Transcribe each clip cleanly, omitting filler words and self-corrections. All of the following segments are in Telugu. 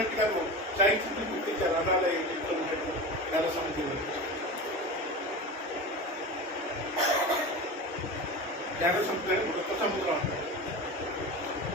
ఉన్నట్టుగా సైన్స్ గుర్తించారు అనాల నెల సముద్రం జన సముద్రం మృత సముద్రం అంటారు.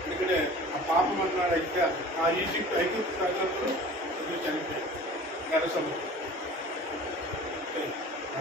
ఎందుకంటే ఆ పాపం అన్నాడు అయితే ఆ ఐగుప్తు ప్రజలు చనిపోయారు. జన సముద్రం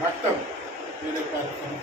రక్తం వేరే సముద్రం.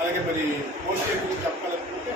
అలాగే మరి మోసే గురించి చెప్పాలనుకుంటే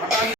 మతాన్ని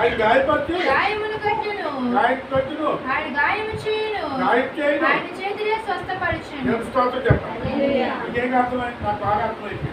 ఆయన గాయపరచు గాయమును కట్టును ఆయన గాయము చేయును ఆయన చేతిలో స్వస్థపరచును. నేను స్తోత్రం చెప్పండి. ఇంకేం అర్థమైంది? నాకు బాగా అర్థమైంది.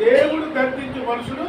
దేవుడు గర్తించే మనుషుడు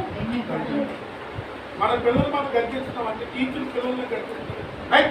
మన పిల్లలు మనం గర్తిస్తున్నాం అంటే టీచర్ పిల్లల్ని గర్తిస్తున్నాం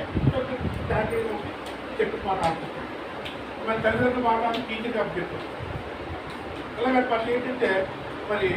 చెప్పి మాట్లాడుతున్నాం. మన తల్లిదండ్రులు మాట్లాడి టీచర్ కాబట్టి చెప్తాం. అలాగే పని ఏంటంటే మరి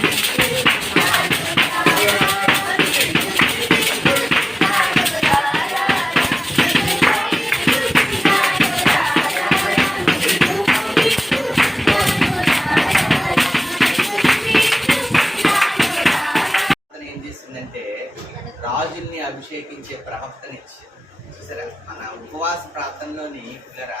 రాజుల్ని అభిషేకించే ప్రవక్తనిచ్చారు. చూసారా, మన ఉపవాస ప్రార్థనలోని పిల్లరా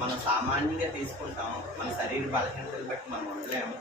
మనం సామాన్యంగా తీసుకుంటాం. మన శరీర బలహీనతలు బట్టి మనం ఉండలేము,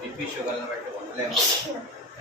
బీపీ షుగర్ని బట్టి ఉండలేము,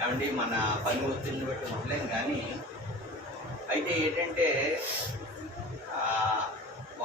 ఏమండి మన పని ఒత్తిడిని బట్టి ఉండలేము. కానీ అయితే ఏంటంటే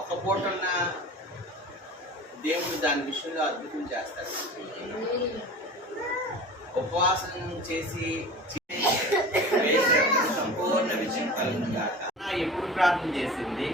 ఒక పూట ఉన్న దేవుడు దాని విషయంలో అద్భుతం చేస్తాడు. ఉపవాసం చేసి సంపూర్ణ విజయం కలుగును గాక. ఎప్పుడు ప్రార్థన చేసింది?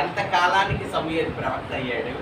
ఎంత కాలానికి సమూయేలు ప్రవక్త అయ్యాడు?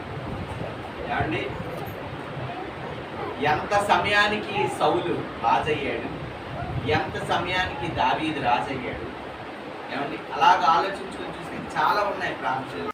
ఏమండి, ఎంత సమయానికి సౌలు రాజయ్యాడు? ఎంత సమయానికి దావీదు రాజయ్యాడు? ఏమండి, అలాగ ఆలోచించుకొని చూస్తే చాలా ఉన్నాయి ప్రార్థనలు.